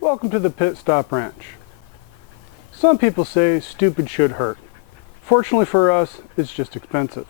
Welcome to the Pit Stop Ranch. Some people say stupid should hurt. Fortunately for us, it's just expensive.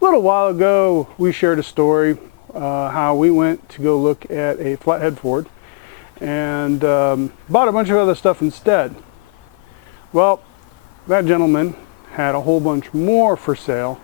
A little while ago, we shared a story how we went to go look at a flathead Ford and bought a bunch of other stuff instead. Well, that gentleman had a whole bunch more for sale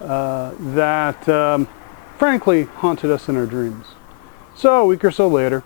that frankly haunted us in our dreams. So a week or so later,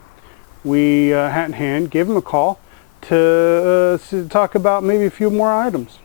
we hat in hand gave him a call to talk about maybe a few more items.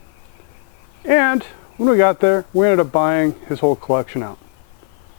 And when we got there, we ended up buying his whole collection out,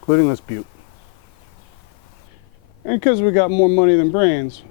including this Butte. And because we got more money than brains,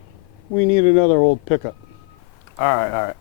we need another old pickup. All right.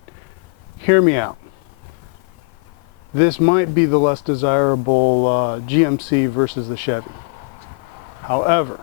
Hear me out. This might be the less desirable GMC versus the Chevy. However,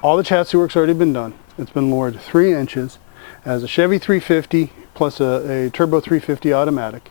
all the chassis work's already been done. It's been lowered 3 inches as a Chevy 350 plus a turbo 350 automatic.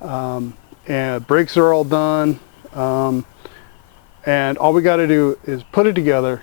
And brakes are all done. And all we got to do is put it together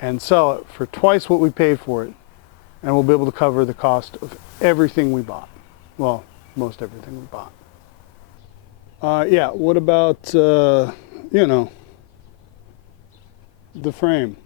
and sell it for twice what we paid for it. And we'll be able to cover the cost of everything we bought. Well, most everything we bought. Yeah, what about, the frame?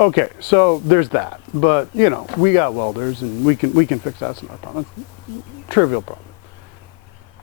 Okay, so there's that, but we got welders and we can fix that. It's not a problem. Trivial problem.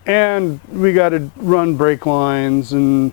And we got to run brake lines and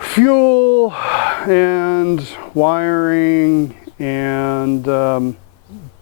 fuel and wiring and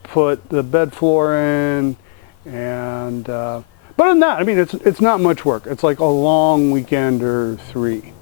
put the bed floor in and but other than that, I mean, it's not much work. It's like a long weekend or 3.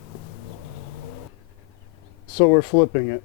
So we're flipping it.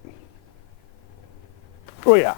Oh yeah,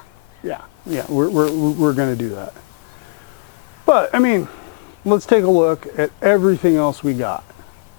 we're gonna do that. But I mean, let's take a look at everything else we got,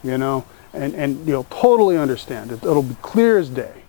and you'll totally understand it. It'll be clear as day.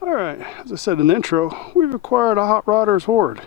All right, as I said in the intro, we've acquired a hot Rodders Hoard.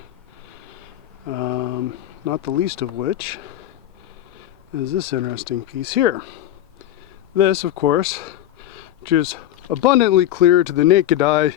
Not the least of which is this interesting piece here. This, of course, which is abundantly clear to the naked eye,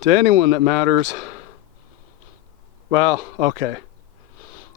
to anyone that matters. Well, okay.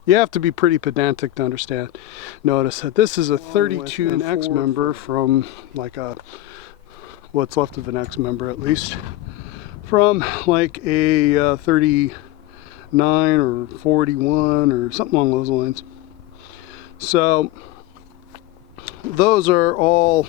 You have to be pretty pedantic to understand. Notice that this is a 32 an X member from like what's left of an X member at least, from like a 39 or 41 or something along those lines. So those are all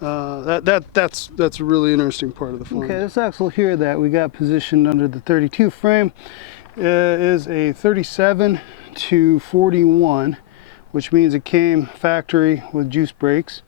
that's a really interesting part of the find. Okay, this axle here that we got positioned under the 32 frame is a 37 to 41, which means it came factory with juice brakes.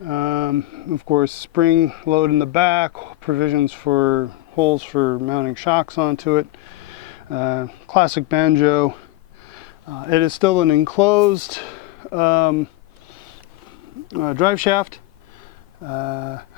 Of course, spring load in the back, provisions for holes for mounting shocks onto it. Classic banjo. It is still an enclosed drive shaft.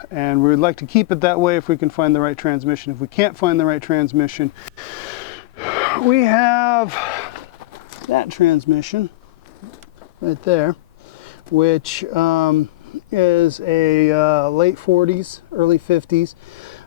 And we would like to keep it that way if we can find the right transmission. If we can't find the right transmission, we have that transmission right there, which is a late 40s, early 50s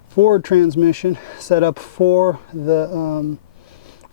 Ford transmission set up for the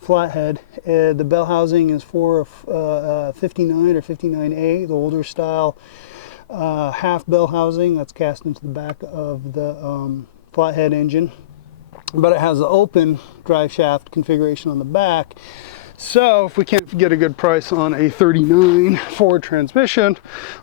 flathead. The bell housing is for a 59 or 59A, the older style half bell housing that's cast into the back of the flathead engine, but it has the open drive shaft configuration on the back. So if we can't get a good price on a 39 Ford transmission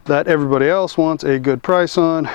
that everybody else wants a good price on,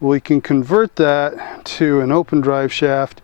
we can convert that to an open drive shaft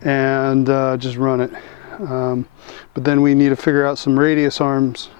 and just run it. But then we need to figure out some radius arms.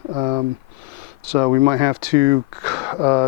So we might have to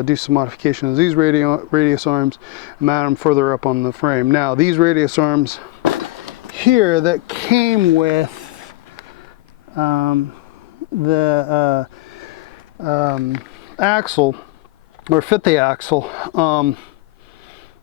do some modification of these radius arms, mount them further up on the frame. Now, these radius arms here that came with the axle, or fit the axle,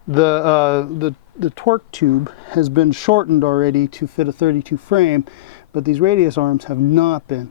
the torque tube has been shortened already to fit a 32 frame, but these radius arms have not been.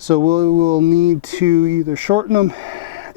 So we will need to either shorten them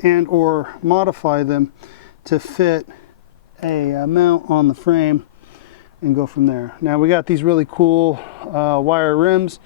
and or modify them to fit a mount on the frame and go from there. Now we got these really cool wire rims.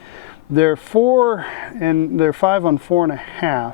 They're 5 on 4.5.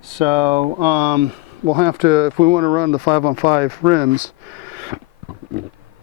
So we'll have to, if we want to run the 5 on 5 rims,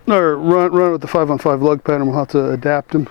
or run with the 5 on 5 lug pattern, we'll have to adapt them,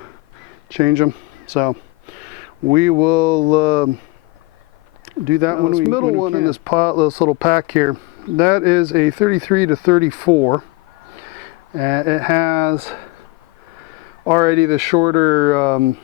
change them. So we will do that when we middle one in this pot, this little pack here. That is a 33 to 34. It has already the shorter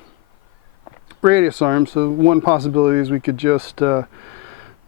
radius arm, so one possibility is we could just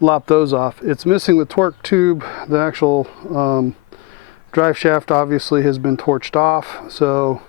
lop those off. It's missing the torque tube. The actual drive shaft obviously has been torched off, so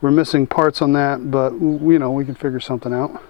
we're missing parts on that, but you know, we can figure something out.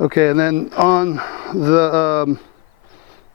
Okay, and then on the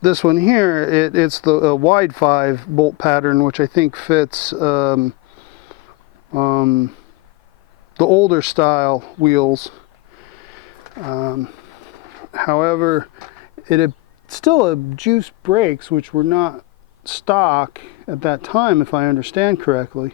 this one here, it's the wide 5 bolt pattern, which I think fits the older style wheels. However, it still had juice brakes, which were not stock at that time, if I understand correctly.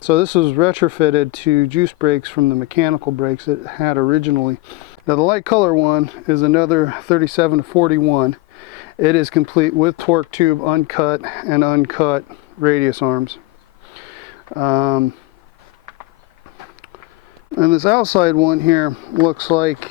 So this was retrofitted to juice brakes from the mechanical brakes it had originally. Now the light color one is another 37 to 41. It is complete with torque tube, uncut and uncut radius arms. And this outside one here looks like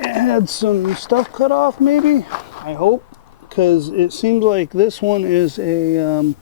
it had some stuff cut off, maybe, I hope, because it seems like this one is a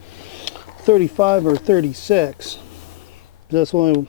35 or 36. That's the only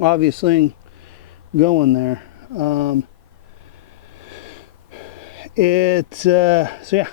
obvious thing going there. So yeah,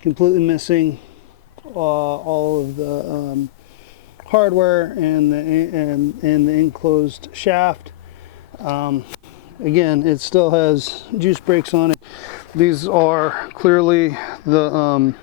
completely missing all of the hardware and the enclosed shaft. Again, it still has juice brakes on it. These are clearly the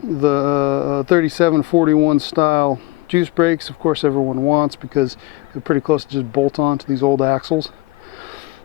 3741 style juice brakes. Of course, everyone wants, because they're pretty close to just bolt on to these old axles.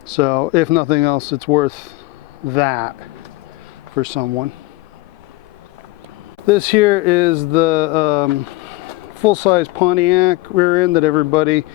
So if nothing else, it's worth that for someone. This here is the full-size Pontiac rear end that everybody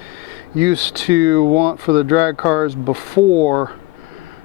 used to want for the drag cars before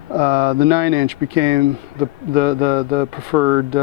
the 9-inch became the preferred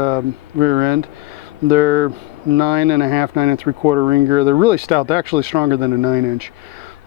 rear end. They're 9.5, 9 3/4 ring gear. They're really stout. They're actually stronger than a 9-inch,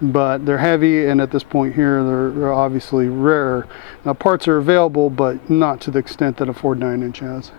but they're heavy, and at this point here, they're obviously rarer. Now parts are available, but not to the extent that a Ford 9-inch has.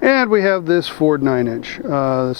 And we have this Ford 9-inch.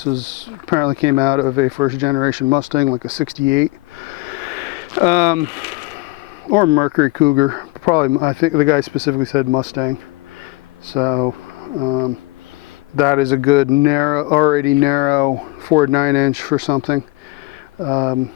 This apparently came out of a first generation Mustang, like a 68. Or Mercury Cougar. Probably, I think the guy specifically said Mustang. So that is a good narrow, already narrow Ford 9-inch for something. And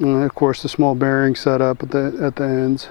of course the small bearing setup at the ends.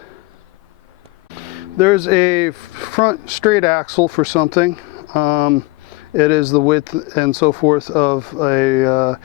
There's a front straight axle for something. It is the width and so forth of a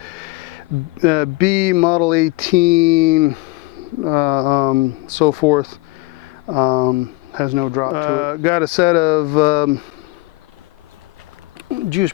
B Model 18, so forth. Has no drop to it. Got a set of front juice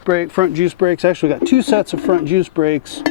brakes. Actually got 2 sets of front juice brakes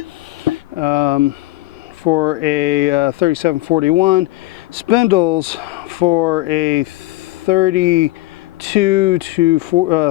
for a 3741. Spindles for a 32 to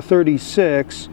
36.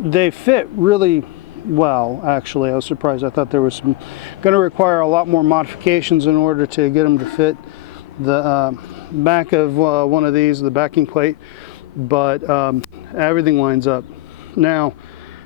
They fit really well, actually. I was surprised. I thought there was going to require a lot more modifications in order to get them to fit the back of one of these, the backing plate, but everything lines up. Now,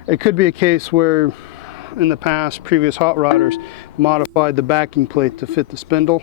it could be a case where in the past, previous hot rodders modified the backing plate to fit the spindle,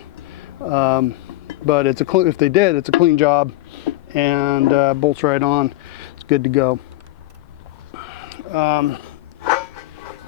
but if they did, it's a clean job and bolts right on. It's good to go.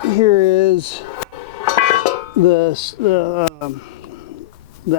Here is the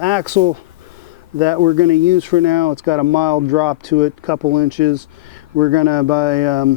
axle that we're going to use for now. It's got a mild drop to it, couple inches. We're going to, by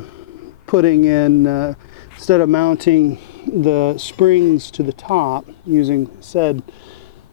putting in, instead of mounting the springs to the top using said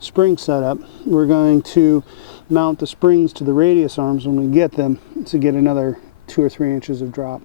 spring setup, we're going to mount the springs to the radius arms when we get them to get another 2 or 3 inches of drop.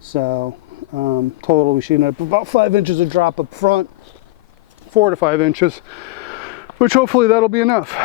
So total we should end up about 5 inches of drop up front, 4 to 5 inches, which hopefully that'll be enough.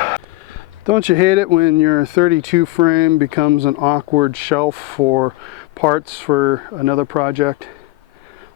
Don't you hate it when your 32 frame becomes an awkward shelf for parts for another project?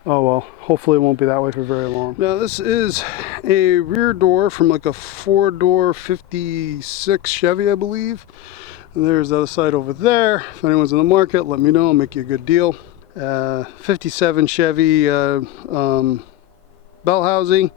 Oh well, hopefully it won't be that way for very long. Now this is a rear door from like a 4-door 56 Chevy, I believe. And there's the other side over there. If anyone's in the market, let me know, I'll make you a good deal. 57 Chevy bell housing.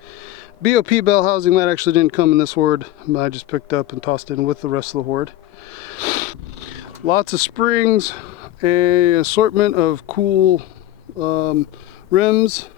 BOP bell housing, that actually didn't come in this Hoard. I just picked up and tossed it in with the rest of the Hoard. Lots of springs, a assortment of cool rims,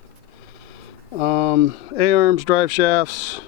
A-arms, drive shafts,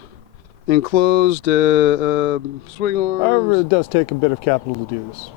enclosed swing arms. However, it does take a bit of capital to do this,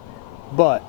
but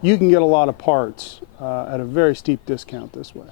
you can get a lot of parts at a very steep discount this way.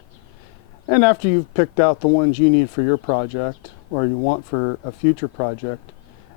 And after you've picked out the ones you need for your project or you want for a future project,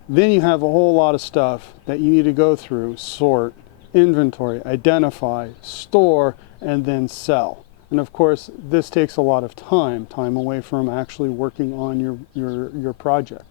then you have a whole lot of stuff that you need to go through, sort, inventory, identify, store, and then sell. And of course, this takes a lot of time away from actually working on your project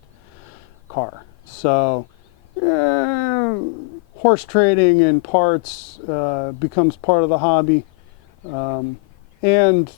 car. So horse trading and parts becomes part of the hobby, and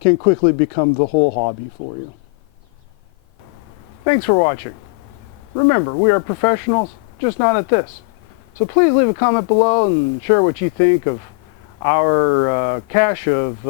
can quickly become the whole hobby for you. Thanks for watching. Remember, we are professionals, just not at this. So please leave a comment below and share what you think of our cache of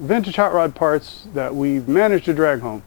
vintage hot rod parts that we've managed to drag home.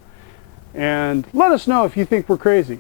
And let us know if you think we're crazy.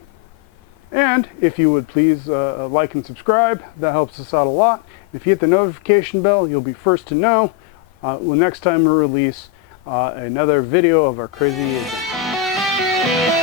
And if you would please like and subscribe, that helps us out a lot. If you hit the notification bell, you'll be first to know when next time we release another video of our crazy adventure.